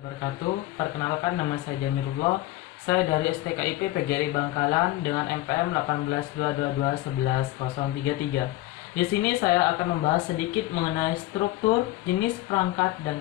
Wabarakatuh. Perkenalkan, nama saya Jamirullah. Saya dari STKIP PGRI Bangkalan dengan MPM 18222111033. Di sini saya akan membahas sedikit mengenai struktur, jenis perangkat, dan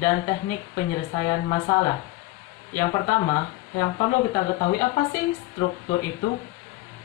dan teknik penyelesaian masalah. Yang pertama, yang perlu kita ketahui, apa sih struktur itu?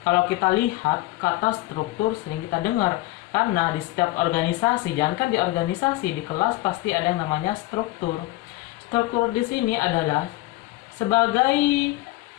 Kalau kita lihat, kata struktur sering kita dengar karena di setiap organisasi, jangankan di organisasi, di kelas pasti ada yang namanya struktur. Struktur di sini adalah sebagai,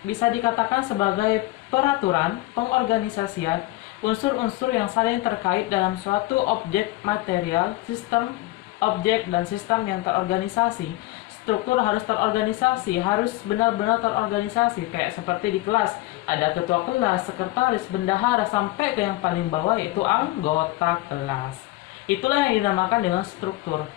bisa dikatakan sebagai peraturan pengorganisasian unsur-unsur yang saling terkait dalam suatu objek material, sistem, objek, dan sistem yang terorganisasi. Struktur harus terorganisasi, harus benar-benar terorganisasi. Kayak seperti di kelas, ada ketua kelas, sekretaris, bendahara, sampai ke yang paling bawah yaitu anggota kelas. Itulah yang dinamakan dengan struktur.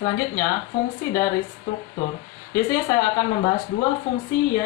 Selanjutnya, fungsi dari struktur. Di sini saya akan membahas dua fungsi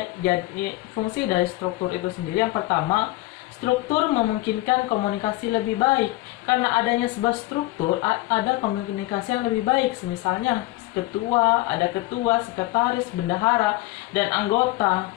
fungsi dari struktur itu sendiri. Yang pertama, struktur memungkinkan komunikasi lebih baik. Karena adanya sebuah struktur, ada komunikasi yang lebih baik. Misalnya, ada ketua, sekretaris, bendahara, dan anggota.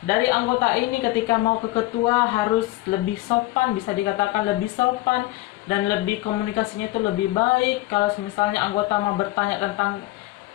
Dari anggota ini ketika mau ke ketua harus lebih sopan, bisa dikatakan lebih sopan, dan lebih komunikasinya itu lebih baik. Kalau misalnya anggota mau bertanya tentang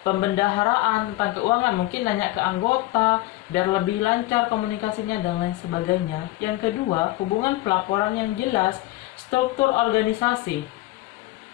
pembendaharaan, tentang keuangan, mungkin nanya ke anggota biar lebih lancar komunikasinya dan lain sebagainya. Yang kedua, hubungan pelaporan yang jelas. Struktur organisasi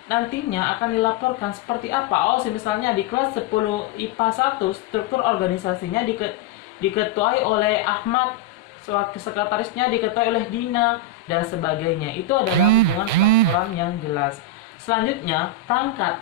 nantinya akan dilaporkan seperti apa. Misalnya di kelas 10 IPA 1, struktur organisasinya diketuai oleh Ahmad, sekretarisnya diketuai oleh Dina, dan sebagainya. Itu adalah hubungan pelaporan yang jelas. Selanjutnya,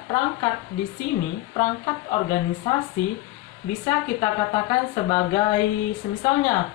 perangkat di sini, perangkat organisasi bisa kita katakan sebagai, misalnya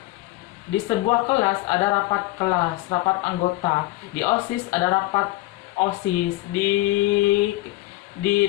di sebuah kelas ada rapat kelas, rapat anggota, di OSIS ada rapat OSIS, di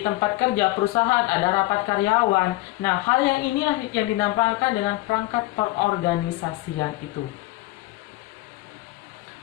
tempat kerja perusahaan ada rapat karyawan. Nah, hal yang inilah yang dinamakan dengan perangkat perorganisasian itu.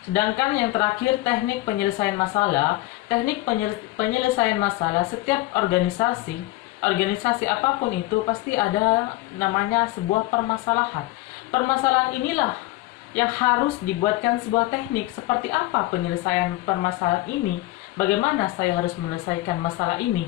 Sedangkan yang terakhir, teknik penyelesaian masalah. Teknik penyelesaian masalah, setiap organisasi apapun itu pasti ada namanya sebuah permasalahan. Permasalahan inilah yang harus dibuatkan sebuah teknik. Seperti apa penyelesaian permasalahan ini? Bagaimana saya harus menyelesaikan masalah ini?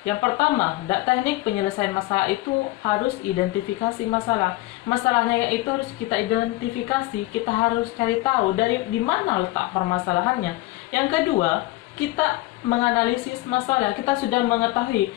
Yang pertama, teknik penyelesaian masalah itu harus identifikasi masalah. Masalahnya itu harus kita identifikasi, kita harus cari tahu di mana letak permasalahannya. Yang kedua, kita menganalisis masalah. Kita sudah mengetahui,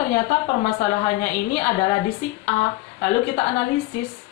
ternyata permasalahannya ini adalah di si A. Lalu kita analisis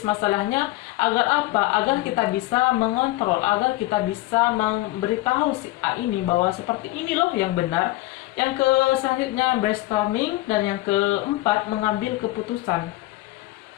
masalahnya agar apa? Agar kita bisa mengontrol, agar kita bisa memberitahu si A ini bahwa seperti ini loh yang benar. Yang selanjutnya brainstorming, dan yang keempat mengambil keputusan.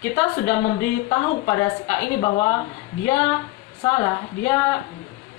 Kita sudah memberitahu pada si A ini bahwa dia salah, dia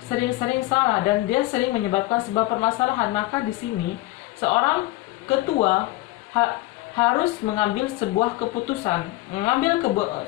sering-sering salah, dan dia sering menyebabkan sebuah permasalahan. Maka di sini seorang ketua harus mengambil sebuah keputusan,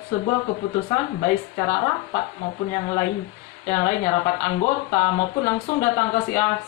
sebuah keputusan baik secara rapat maupun yang lainnya, rapat anggota maupun langsung datang ke si A,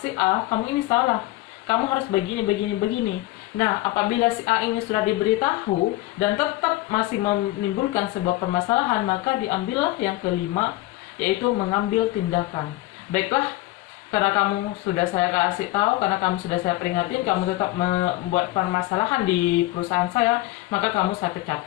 kamu ini salah, kamu harus begini. Nah, apabila si A ini sudah diberitahu dan tetap masih menimbulkan sebuah permasalahan, maka diambillah yang kelima, yaitu mengambil tindakan. Baiklah, karena kamu sudah saya kasih tahu, karena kamu sudah saya peringatin, kamu tetap membuat permasalahan di perusahaan saya, maka kamu saya pecat.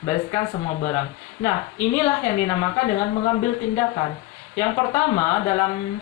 Bereskan semua barang. Nah, inilah yang dinamakan dengan mengambil tindakan. Yang pertama, dalam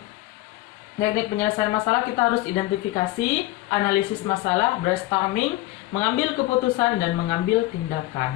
teknik penyelesaian masalah, kita harus identifikasi, analisis masalah, brainstorming, mengambil keputusan, dan mengambil tindakan.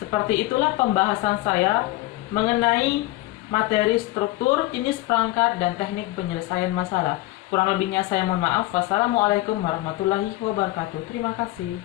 Seperti itulah pembahasan saya mengenai materi struktur, jenis perangkat, dan teknik penyelesaian masalah. Kurang lebihnya saya mohon maaf. Wassalamualaikum warahmatullahi wabarakatuh. Terima kasih.